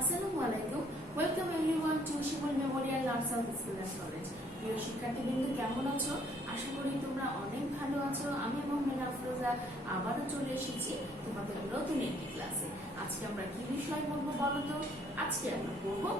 আসসালামু আলাইকুম। Welcome everyone two Shimul Memorial arts and school and college. প্রিয় শিক্ষার্থীবৃন্দ, কেমন আছো? আশা করি তোমরা অনেক ভালো আছো। আমি মোহাম্মদ আফরোজা আবারও চলে এসেছি তোমাদের নতুন একটি ক্লাসে। আজকে আমরা কি বিষয় বলবো বলো তো? আজকে আমরা পড়বো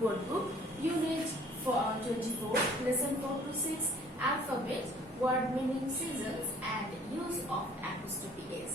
board book unit 24 lesson 4 to 6 alphabet word meaning seasons and use of apostrophe s।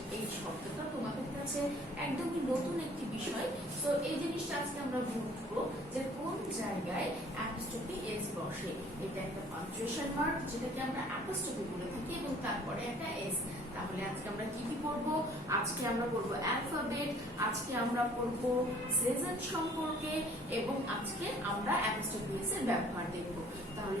এই শব্দটা তোমাদের কাছে একদমই নতুন একটি বিষয়। তো এই জিনিসটা আজকে আমরা বুঝবো যে কোন জায়গায় অ্যাপোস্ট্রফি এস বসে। এটা একটা পাঞ্চুয়েশন মার্ক যেটাকে আমরা অ্যাপোস্ট্রফি বলে থাকি এবং তারপরে একটা এস। তাহলে আজকে আমরা কি কি পড়বো? আজকে আমরা পড়বো অ্যালফাবেট, আজকে আমরা পড়বো সিজন সম্পর্কে এবং আজকে আমরা অ্যাপোস্ট্রফি এস এর ব্যবহার দেখবো। তাহলে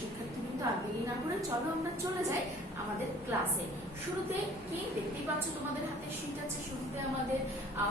শিক্ষার্থীবৃন্দ আর দেরি না করে চলো আমরা চলে যাই আমাদের ক্লাসে। শুরুতে কি দেখতেই পাচ্ছ তোমাদের হাতে শীট আছে। শুরুতে আমাদের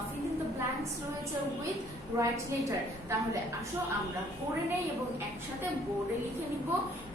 ফিল ইন দ্য ব্ল্যাঙ্কস রয়েছে উইথ রাইট লেটার। তাহলে আসো আমরা পড়ে নেই এবং একসাথে বোর্ডে লিখে নিব।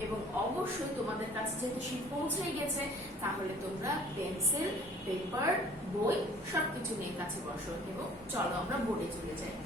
এবং অবশ্যই তোমাদের কাছে যেহেতু শীট পৌঁছে গেছে তাহলে তোমরা পেন্সিল, পেপার, বই সবকিছু নিয়ে কাছে বসো এবং চলো আমরা বোর্ডে চলে যাই।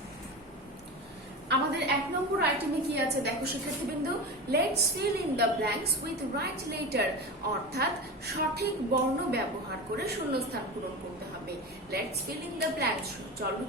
আমাদের 1 নম্বর আইটেমে কি আছে দেখো শিক্ষার্থীবৃন্দ, let's fill in the blanks with right letter, অর্থাৎ সঠিক বর্ণ ব্যবহার করে শূন্যস্থান পূরণ করতে হবে। Let's fill in the blanks,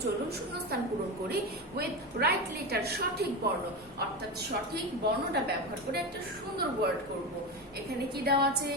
চলুন শূন্যস্থান পূরণ করি উইথ রাইট লেটার, সঠিক বর্ণ, অর্থাৎ সঠিক বর্ণটা ব্যবহার করে একটা সুন্দর ওয়ার্ড করব। এখানে কি দেওয়া আছে?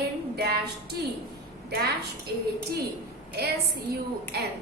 N dash T dash A T S U N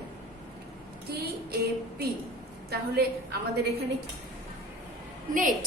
T A P. তাহলে আমাদের এখানে net,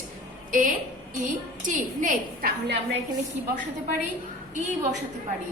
N E T, net. তাহলে আমরা এখানে কি বসাতে পারি? ই বসাতে পারি।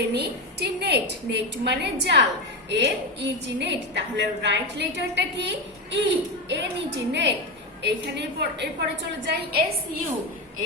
N E T net, net মানে জাল। এন ই টি নেট, তাহলে রাইট লেটারটা কি? E, N E T net. এখানে এরপরে চলে যাই S U,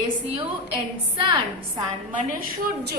S U N sun, sun মানে সূর্য,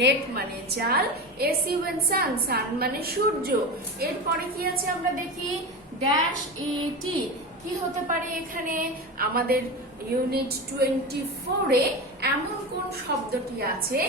নেট মানে জাল, S U N sun, sun মানে সূর্য। এরপরে কি আছে আমরা দেখি, ড্যাশ ই টি, কি হতে পারে এখানে? আমাদের ইউনিট 24 এ এমন কোন শব্দটি আছে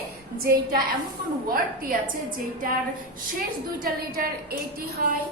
যেটা, এমন কোন ওয়ার্ডটি আছে যেটার শেষ দুইটা লেটার এটি হয়?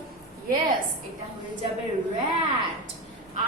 ইয়েস, এটা হয়ে যাবে র্যাট।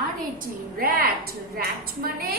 আর এটি র্যাট, র্যাট মানে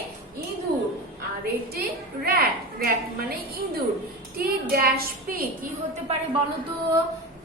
ইঁদুর, আর এটি র্যাট, র্যাট মানে ইঁদুর। টি ড্যাশ পি কি হতে পারে বলো তো?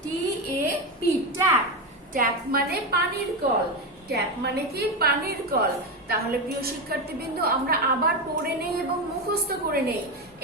টি এ পি, ট্যাপ, ট্যাপ মানে পানির কল, ট্যাপ মানে কি? পানির কল। তাহলে প্রিয় শিক্ষার্থীবৃন্দ আমরা আবার পড়ে নেই এবং মুখস্থ করে নেই।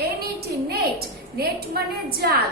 এনইটি নেট, নেট মানে জাল,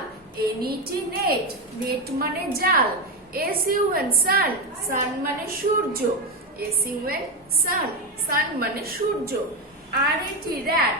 এনইটি নেট, নেট মানে জাল। S U N sun, sun মানে সূর্য, S U N sun, sun মানে সূর্য। আর এটি র্যাট,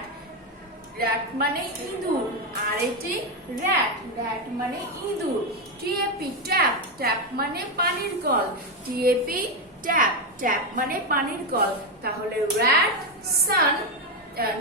র্যাট মানে ইঁদুর, আর এটি র্যাট, র্যাট মানে ইঁদুর। টিএপি ট্যাপ, ট্যাপ মানে পানির কল, টিএপি ট্যাপ, ট্যাপ মানে পানির কল। তাহলে র্যাট, সান,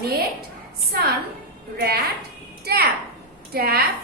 নেট, সান, র্যাট, ট্যাপ, ট্যাপ,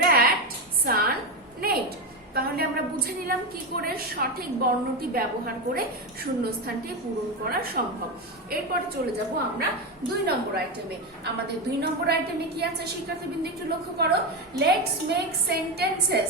র্যাট, সান, নেট। তাহলে আমরা বুঝে নিলাম কি করে সঠিক বর্ণটি ব্যবহার করে শূন্যস্থানটি পূরণ করা সম্ভব। এরপরে চলে যাব আমরা 2 নম্বর আইটেমে। আমাদের 2 নম্বর আইটেমে কি আছে শিক্ষার্থীবৃন্দ একটু লক্ষ্য করো। Let's make sentences,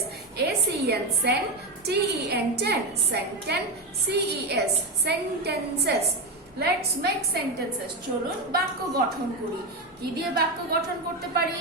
S E N sen, T E N ten, sentence, C E S, sentences. Let's make sentences, চলুন বাক্য গঠন করি। কি দিয়ে বাক্য গঠন করতে পারি?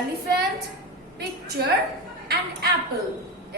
Elephant, picture an apple,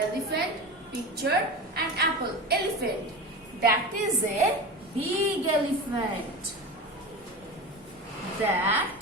elephant, picture, an apple, elephant. That is a big elephant. That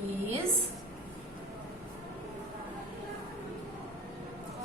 is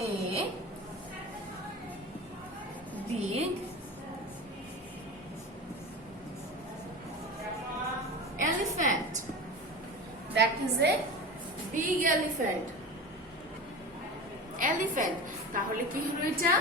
a big elephant. That is a big elephant. Elephant, তাহলে কি হলো এটা?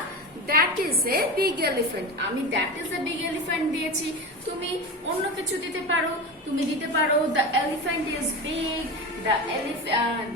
That is a big elephant. আমি that is a big elephant দিয়েছি, তুমি অন্য কিছু দিতে পারো। তুমি দিতে পারো the elephant is big, the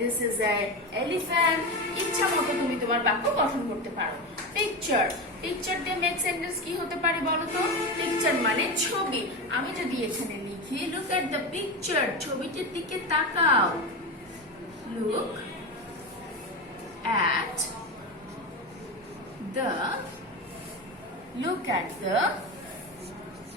this is a elephant. ইচ্ছা মতো তুমি তোমার বাক্য গঠন করতে পারো। পিকচার, পিকচার দিয়ে মেক সেন্টেন্স কি হতে পারে বলো তো? পিকচার মানে ছবি। আমি যদি এখানে লিখি লুক এট দ্য পিকচার, ছবিটির দিকে তাকাও। Look at the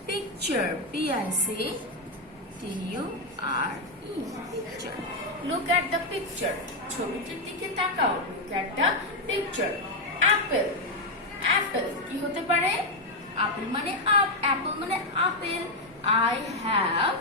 picture. P-I-C-T-U-R-E, picture. Look at the picture. ছবিটির দিকে তাকাও. Look at the picture. Apple. Apple কি হতে পারে? Apple মানে apple মানে apple. I have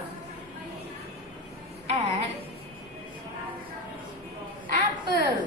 an apple.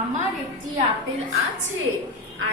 আমার একটি আপেল আছে.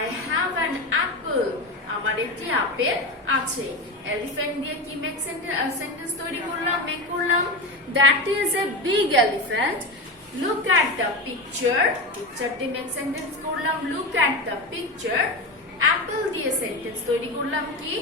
I have an apple. আমার একটি আপেল আছে. এলিফ্যান্ট দিয়ে কি মেক সেন্টেন্স তৈরি করলাম, মেক করলাম? That is a big elephant. Look at the picture. Picture দিয়ে মেক সেন্টেন্স করলাম. Look at the picture. Apple দিয়ে সেন্টেন্স তৈরি করলাম কি?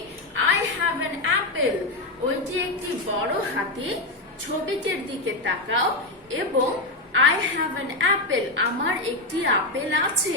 I have an apple. ওইটি একটি বড় হাতি. ছবিটির দিকে তাকাও এবং I have an apple. আমার একটি আপেল আছে.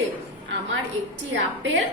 আমার একটি আপেল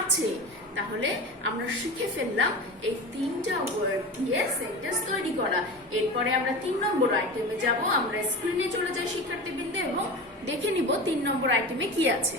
আছে. তাহলে আমরা শিখে ফেললাম এই তিনটা ওয়ার্ড দিয়ে সেন্টেন্স তৈরি করা। এরপরে আমরা 3 নম্বর আইটেমে যাব। আমরা স্ক্রিনে চলে যাই শিক্ষার্থীবৃন্দ এবং দেখে নিব 3 নম্বর আইটেমে কি আছে।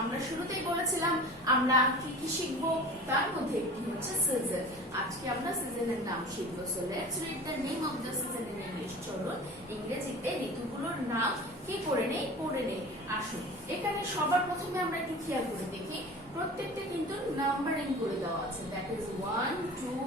আমরা শুরুতেই বলেছিলাম আমরা কি কি শিখব, তার মধ্যে একটি হচ্ছে সিজন। আজকে আমরা সিজনের নাম শিখব। So let's read the name of the season in English. চলুন ইংরেজিতে ঋতুগুলোর নাম কি করে নেই, পড়ে নেই। আসুন এখানে সবার প্রথমে আমরা একটু খেয়াল করে দেখি, প্রত্যেকটা কিন্তু নাম্বারিং করে দেওয়া আছে। That is 1 2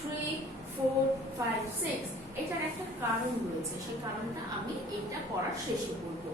3 4 5 6। এটার একটা কারণ রয়েছে, সেই কারণটা আমি এটা পড়ার শেষে বলবো।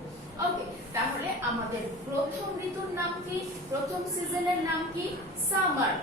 ওকে, তাহলে আমাদের প্রথম ঋতুর নাম কি, প্রথম সিজনের নাম কি? Summer.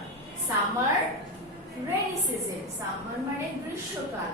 Summer, rainy season. Summer মানে গ্রীষ্মকাল,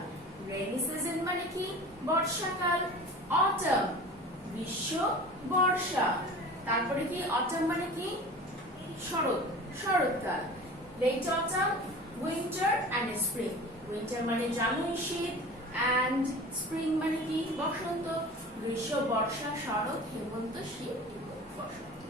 রেইনি সিজন মানে কি? বর্ষাকাল। অটম, গ্রীষ্ম, বর্ষা। তারপরে কি? অটম মানে কি? শরৎ, শরৎকাল। Late autumn, winter and spring. Winter মানে জানুয়ারি শীত, এন্ড স্প্রিং মানে কি? বসন্ত। গ্রীষ্ম, বর্ষা, শরৎ, হেমন্ত, শীত, বসন্ত।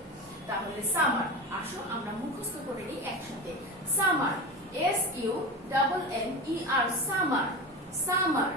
তাহলে সামার, আসো আমরা মুখস্থ করে নিই একসাথে। Summer, S-U-M-M-E-R, summer. Summer,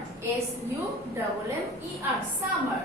S-U-M-M-E-R, summer.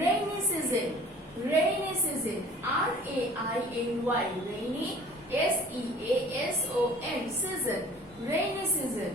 Rainy season, rainy season, R-A-I-N-Y, rainy, S-E-A-S-O-N, season, rainy season.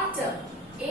Autumn,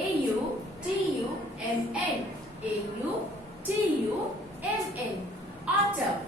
A-U-T-U-M-N, A-U-T-U-M-N, autumn.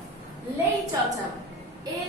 Late autumn,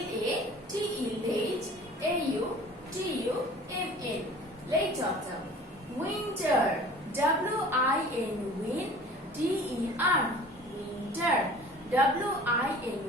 L-A-T-E, late, A-U-T-U-M-N, late autumn. Winter, W-I-N, win, T-E-R, winter, W-I-N,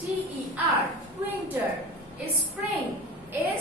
T-E-R, winter. Spring,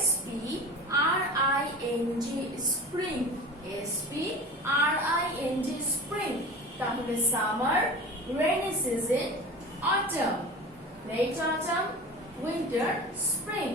S-P-R-I-N-G, spring, S-P-R-I-N-G, spring. তাহলে summer, rainy season, autumn, late autumn, winter, spring.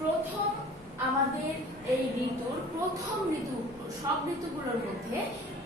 প্রথম আমাদের এই ঋতুর প্রথম ঋতু, সব ঋতুগুলোর মধ্যে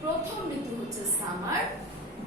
প্রথম ঋতু হচ্ছে সামার,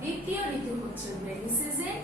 দ্বিতীয় ঋতু হচ্ছে রেইনি সিজন,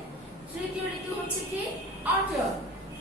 তৃতীয় ঋতু হচ্ছে কি? অটম,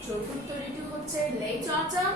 চতুর্থ ঋতু হচ্ছে লেট অটম,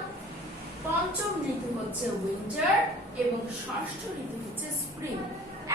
পঞ্চম ঋতু হচ্ছে উইন্টার এবং ষষ্ঠ ঋতু হচ্ছে স্প্রিং।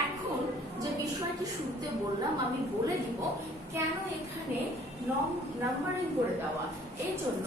এখন যে বিষয়টি শুরুতে বললাম আমি বলে দিব কেন এখানে নাম্বারিং করে দেওয়া। এই জন্য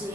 যে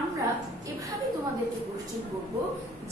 আমরা এভাবে তোমাদেরকে কোশ্চেন করব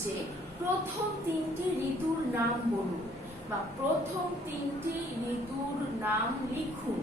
যে প্রথম 3টি ঋতুর নাম বলুন বা প্রথম 3টি ঋতুর নাম লিখুন।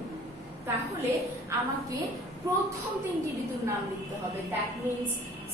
তাহলে আমাকে প্রথম 3টি ঋতুর নাম লিখতে হবে। That means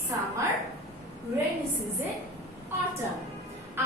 summer, rainy season, autumn.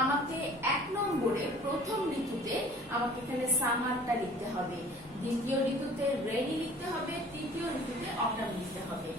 আমাকে 1 নম্বরে প্রথম ঋতুতে আমাকে এখানে সামারটা লিখতে হবে, দ্বিতীয় ঋতুতে রেইনি লিখতে হবে, তৃতীয় ঋতুতে অটম লিখতে হবে।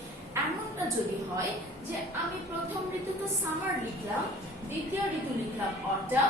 এমনটা যদি হয় যে আমি প্রথম ঋতুতে সামার লিখলাম, দ্বিতীয় ঋতু লিখলাম অটম,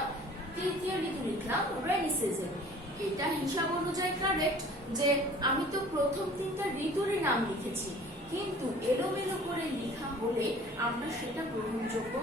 তৃতীয় ঋতু লিখলাম রেইনি সিজন, এটা হিসাব অনুযায়ী কারেক্ট যে আমি তো প্রথম 3টা ঋতুরই নাম লিখেছি, কিন্তু এলোমেলো করে লেখা হলে আমরা সেটা গ্রহণযোগ্য,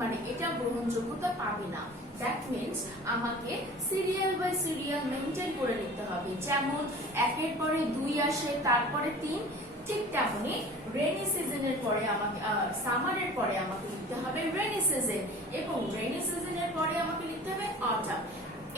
মানে এটা গ্রহণযোগ্যতা পাবে না। দ্যাট মিন্স আমাকে সিরিয়াল বাই সিরিয়াল মেনটেন করে লিখতে হবে। যেমন 1-এর পরে 2 আসে, তারপরে 3, ঠিক তেমনি রেইনি সিজনের পরে আমাকে সামারের পরে আমাকে লিখতে হবে রেইনি সিজন এবং রেইনি সিজনের পরে আমাকে লিখতে হবে অটম।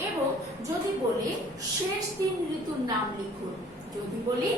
এবং যদি বলি শেষ 3 ঋতুর নাম লিখুন, যদি বলি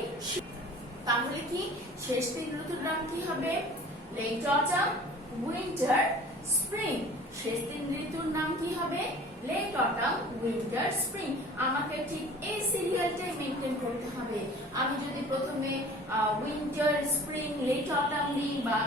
তাহলে কি শেষ তিন ঋতুর নাম কি হবে? Late autumn, winter, spring. শেষ তিন ঋতুর নাম কি হবে? Late autumn, winter, spring. আমাকে ঠিক এই সিরিয়ালটাই মেইনটেইন করতে হবে। আমি যদি প্রথমে উইন্টার, স্প্রিং, লেট অটাম দিই, বা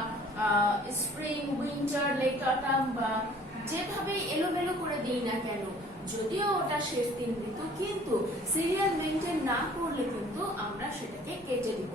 স্প্রিং, উইন্টার, লেট অটাম, বা যেভাবে এলোমেলো করে দিই না কেন, যদিও ওটা শেষ তিন ঋতু, কিন্তু সিরিয়াল মেইনটেইন না করলে কিন্তু আমরা সেটাকে কেটে দিব।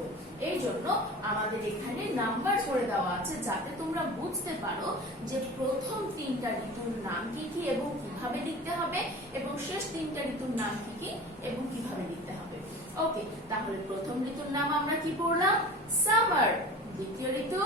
এই জন্য আমাদের এখানে নাম্বার করে দেওয়া আছে, যাতে তোমরা বুঝতে পারো যে প্রথম তিনটা ঋতুর নাম কি কি এবং কিভাবে লিখতে হবে, এবং শেষ তিনটা ঋতুর নাম কি কি এবং কিভাবে লিখতে হবে। ওকে, তাহলে প্রথম ঋতুর নাম আমরা কি পড়লাম? সামার। দ্বিতীয় ঋতু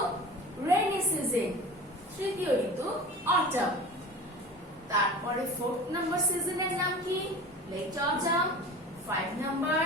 রেইনি সিজন। তৃতীয় ঋতু অটাম। তারপরে 4th নাম্বার সিজনের নাম কি? Late autumn. 5 number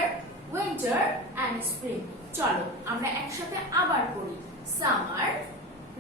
winter and spring. চলো আমরা একসাথে আবার পড়ি। Summer,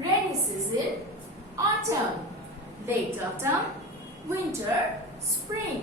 rainy season, autumn, late autumn, winter, spring.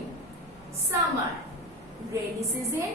Summer, rainy season,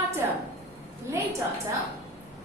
autumn, late autumn,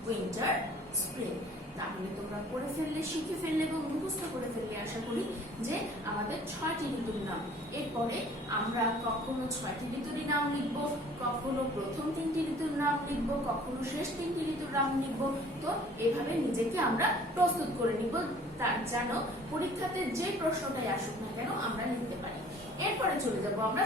winter, spring. তাহলে তোমরা পড়ে ফেললে, শিখে ফেললে এবং মুখস্থ করে ফেললে আশা করি যে আমাদের 6টি ঋতুর নাম। এরপরে আমরা কখনো 6টি ঋতুরই নাম লিখবো, কখনো প্রথম 3টি ঋতুর নাম লিখবো, কখনো শেষ 3টি ঋতুর নাম লিখবো। তো এভাবে নিজেকে আমরা প্রস্তুত করে নিব, তার যেন পরীক্ষাতে যে প্রশ্নটাই আসুক না কেন আমরা লিখতে পারি। এরপরে চলে যাব আমরা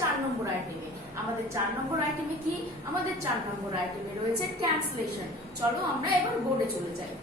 4 নম্বর আইটেমে। আমাদের 4 নম্বর আইটেমে কি? আমাদের 4 নম্বর আইটেমে রয়েছে ট্রান্সলেশন। চলো আমরা এবার বোর্ডে চলে যাই।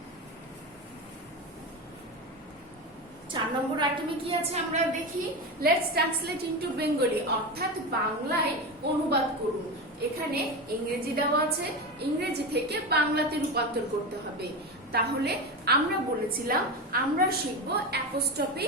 4 নম্বর আইটেমে কি আছে আমরা দেখি। লেটস ট্রান্সলেট ইনটু বেঙ্গলি, অর্থাৎ বাংলায় অনুবাদ করুন। এখানে ইংরেজি দেওয়া আছে, ইংরেজি থেকে বাংলাতে রূপান্তর করতে হবে। তাহলে আমরা বলেছিলাম আমরা শিখব অ্যাপোস্ট্রফি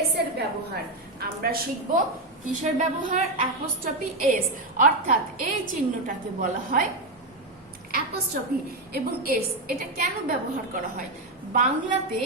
এস এর ব্যবহার। আমরা শিখব কিসের ব্যবহার? অ্যাপোস্ট্রফি এস, অর্থাৎ এই চিহ্নটাকে বলা হয় অ্যাপোস্ট্রফি এবং এস। এটা কেন ব্যবহার করা হয়? বাংলাতে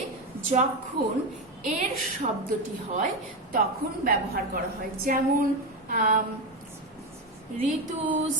যখন এর শব্দটি হয় তখন ব্যবহার করা হয়। যেমন ঋতুস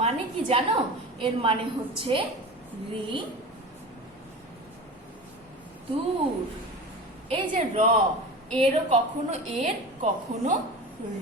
মানে কি জানো? এর মানে হচ্ছে ঋতুর। এই যে র, এরও কখনো এর কখনো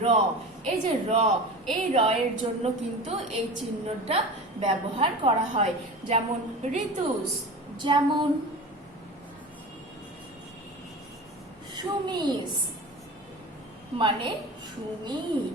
র, এই যে র, এই র এর জন্য কিন্তু এই চিহ্নটা ব্যবহার করা হয়। যেমন ঋতুস, যেমন সুমিস মানে সুমির,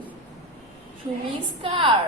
সুমিস্কার,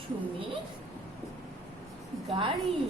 সুমির গাড়ি।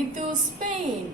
ঋতুস পেন,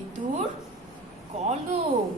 ঋতুর কলম।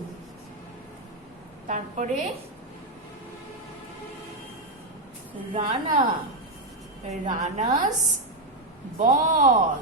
তারপরে রানা, রানাস বল,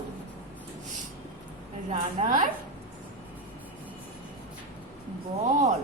রানার বল।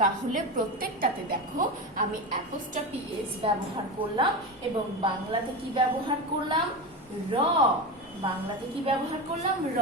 তাহলে প্রত্যেকটাতে দেখো আমি অ্যাপোস্ট্রফি এস ব্যবহার করলাম এবং বাংলাতে কি ব্যবহার করলাম? র। বাংলাতে কি ব্যবহার করলাম? র।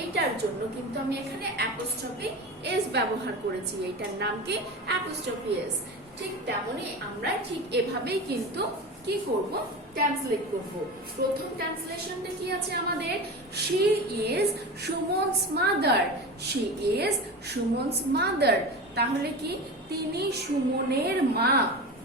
এইটার জন্য কিন্তু আমি এখানে অ্যাপোস্ট্রফি এস ব্যবহার করেছি। এইটার নাম কি? Apostrophe S. ঠিক তেমনই আমরা ঠিক এভাবেই কিন্তু কি করব? ট্রান্সলেট করব। প্রথম ট্রান্সলেশনটা কি আছে আমাদের? She is সুমনস mother. She is সুমনস mother. তাহলে কি? তিনি সুমনের মা।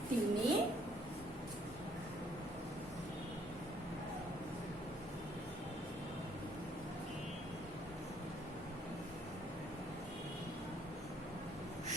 তিনি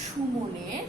সুমনের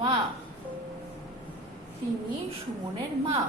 মা। তিনি সুমনের মা।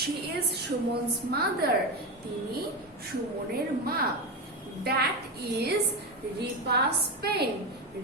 She is Sumon's mother. তিনি সুমনের মা। That is Ripa's pen.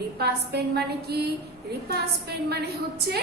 Ripa's pen মানে কি? Ripa's pen মানে হচ্ছে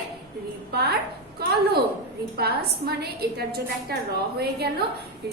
রিপার কলম। রিপাস মানে এটার জন্য একটা র হয়ে গেল।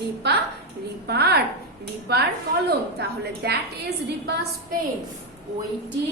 রিপা, রিপার, রিপার কলম। তাহলে that is Ripa's pen. ওইটি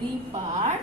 রিপার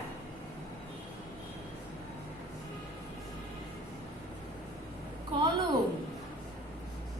কলম।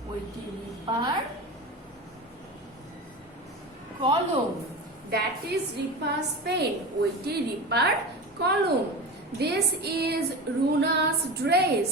ওইটি রিপার কলম। দ্যাট ইজ রিপাস পেন, ওইটি রিপার কলম। দিস ইজ রুনাস ড্রেস,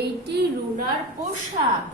এইটি রুনার পোশাক।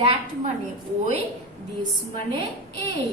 দ্যাট মানে ওই, দিস মানে এই।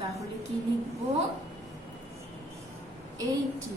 তাহলে কি লিখবো? এইটি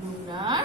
রুনার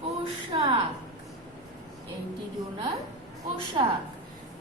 পোশাক, এইটি রুনার পোশাক।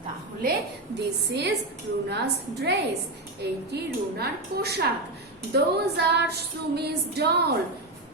তাহলে দিস ইজ রুনাস ড্রেস, এইটি রুনার পোশাক। Those are Sumi's doll,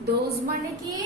those মানে কি?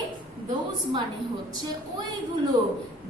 দোজ মানে হচ্ছে ওইগুলো,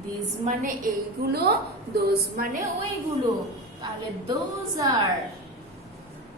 দিস মানে এইগুলো, দোজ মানে ওইগুলো। তাহলে দোজ আর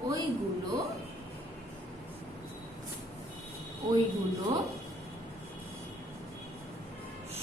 ওইগুলো, ওইগুলো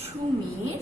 সুমির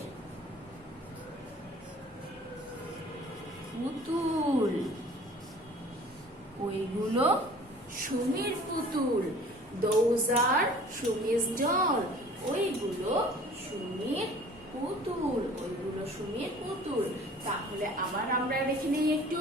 পুতুল, ওইগুলো সুমির পুতুল। Those are সুমি's doll, ওইগুলো সুমির পুতুল, ওইগুলো সুমির পুতুল। তাহলে আবার আমরা দেখে নিই একটু।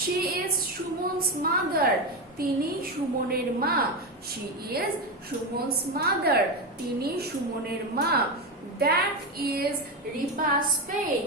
She is Sumon's mother, তিনি সুমনের মা। She is Sumon's mother, তিনি সুমনের মা। That is Ripa's pen,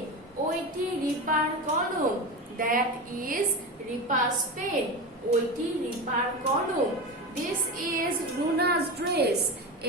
ওইটি রিপার কলম। That is Ripa's pen, ওইটি রিপার কলম। This is Runa's dress,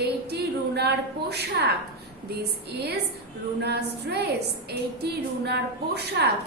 এইটি রুনার পোশাক। This is Runa's dress, এইটি রুনার পোশাক।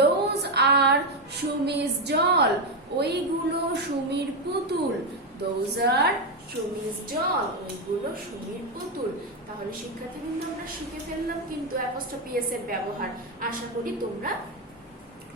Those are Shumi's doll, ওইগুলো সুমির পুতুল। Those are Shumi's doll, ওইগুলো সুমির পুতুল। তাহলে শিক্ষার্থীবৃন্দ আমরা শিখে ফেললাম কিন্তু অ্যাপোস্ট্রফি এস এর ব্যবহার। আশা করি তোমরা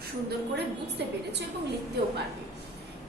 সুন্দর করে বুঝতে পেরেছো এবং লিখতেও পারবে।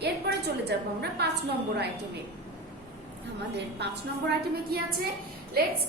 এরপরে চলে যাব আমরা 5 নম্বর আইটেমে। আমাদের 5 নম্বর আইটেমে কি আছে? Let's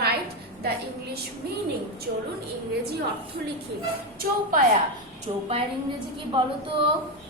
write the English meaning, চলুন ইংরেজি অর্থ লিখি। চৌপায়া, চৌপায়ার ইংরেজি কি বলো তো?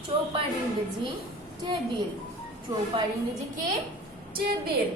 চৌপায়ার ইংরেজি টেবিল, চৌপায়ার ইংরেজি কি? টেবিল।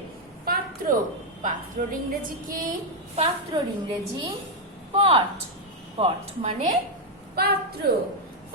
পাত্র, পাত্রর ইংরেজি কি? পাত্রর ইংরেজি পট, পট মানে পাত্র।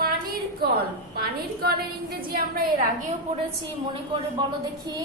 পানির কল, পানির কলের ইংরেজি আমরা এর আগেও পড়েছি, মনে করে বলো দেখি।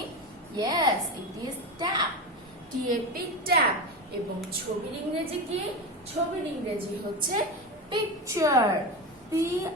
Yes, it is tap, TAP tap. এবং ছবির ইংরেজি কি? ছবির ইংরেজি হচ্ছে পিকচার, PICTURE,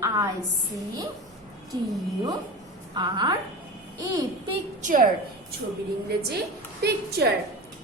পিকচার। ছবির ইংরেজি পিকচার।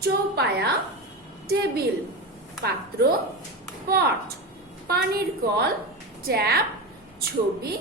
চৌপায়া টেবিল, পাত্র পট, পানির কল ট্যাপ, ছবি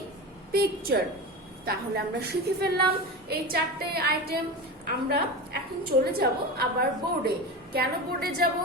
পিকচার। তাহলে আমরা শিখে ফেললাম এই 4টে আইটেম। আমরা এখন চলে যাব আবার বোর্ডে। কেন বোর্ডে যাব?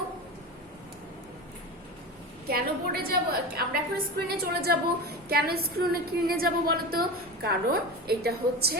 কেন বোর্ডে যাব? আমরা এখন স্ক্রিনে চলে যাব। কেন স্ক্রিনে যাব বলো তো? কারণ এটা হচ্ছে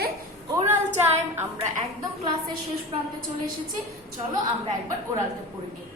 ওরাল টাইম। আমরা একদম ক্লাসের শেষ প্রান্তে চলে এসেছি। চলো আমরা একবার ওরালটা পড়ে নিই।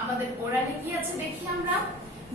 আমাদের ওরালে কি আছে দেখি আমরা।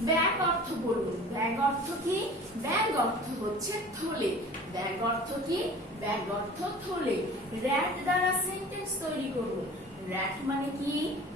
ব্যাগ অর্থ বলুন। ব্যাগ অর্থ কি? ব্যাগ অর্থ হচ্ছে থলে। ব্যাগ অর্থ কি? ব্যাগ অর্থ থলে। র্যাট দ্বারা সেন্টেন্স তৈরি করুন। র্যাট মানে কি?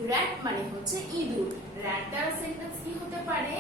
র্যাট মানে হচ্ছে ইঁদুর। র্যাট দ্বারা সেন্টেন্স কি হতে পারে?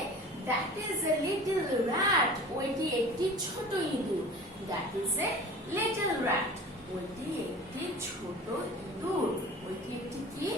That is a little rat, ওইটি একটি ছোট ইঁদুর। That is a little rat, ওইটি একটি ছোট ইঁদুর। ওইটি একটি কি?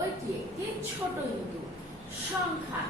ওইটি একটি ছোট ইঁদুর। সংখ্যা,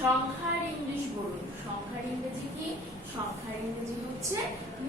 সংখ্যার ইংলিশ বলুন। সংখ্যার ইংরেজি কি? সংখ্যার ইংরেজি হচ্ছে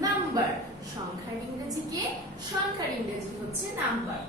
নাম্বার। সংখ্যার ইংরেজি কি? সংখ্যার ইংরেজি হচ্ছে নাম্বার।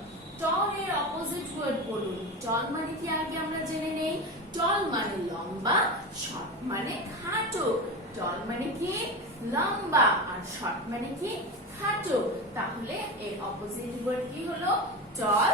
টল এর অপোজিট ওয়ার্ড বলুন। টল মানে কি আগে আমরা জেনে নেই। টল মানে লম্বা, শর্ট মানে খাটো। টল মানে কি? লম্বা, আর শর্ট মানে কি? খাটো। তাহলে এর অপোজিট ওয়ার্ড কি হলো? টল,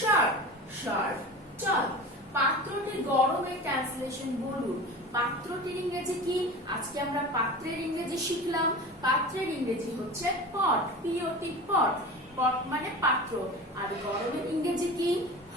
শর্ট। শর্ট, টল। পাত্রটির গরমের ট্রান্সলেশন বলুন। পাত্রটির ইংরেজি কি? আজকে আমরা পাত্রের ইংরেজি শিখলাম। পাত্রের ইংরেজি হচ্ছে পট, POT পট। পট মানে পাত্র। আর গরমের ইংরেজি কি?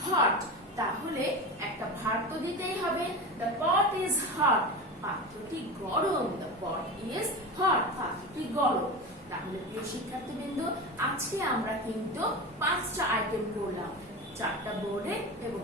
হট। তাহলে একটা ভার তো দিতেই হবে। দ্য পট ইজ হট, পাত্রটি গরম। দ্য পট ইজ হট, পাত্রটি গরম। তাহলে প্রিয় শিক্ষার্থীবৃন্দ, আজকে আমরা কিন্তু 5টা আইটেম করলাম, 4টা বোর্ডে এবং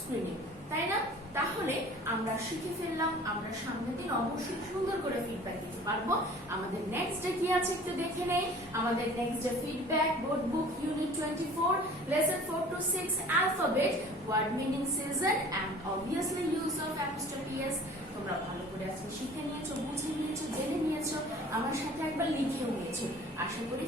স্ক্রিনে, তাই না? তাহলে আমরা শিখে ফেললাম, আমরা সামনের দিন অবশ্যই সুন্দর করে ফিডব্যাক দিতে পারবো। আমাদের নেক্সট ডে কি আছে একটু দেখে নেই। আমাদের next day feedback, board book, unit 24, lesson 4 to 6, alphabet, word meaning, season and obviously use of apostrophe S. তোমরা ভালো করে আজকে শিখে নিয়েছো, বুঝে নিয়েছো, জেনে নিয়েছো, আমার সাথে একবার লিখেও নিয়েছো। আশা করি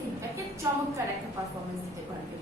ফিডব্যাকে চমৎকার একটা পারফরমেন্স দিতে পারবে।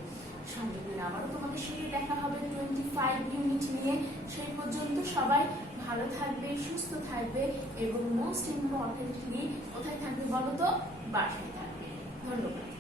সামনের দিন আবারও তোমাদের সাথে দেখা হবে 25 ইউনিট নিয়ে। সেই পর্যন্ত সবাই ভালো থাকবে, সুস্থ থাকবে এবং মোস্ট ইম্পর্টেন্টলি কোথায় থাকবে বলো তো? বাসায় থাকবে। ধন্যবাদ।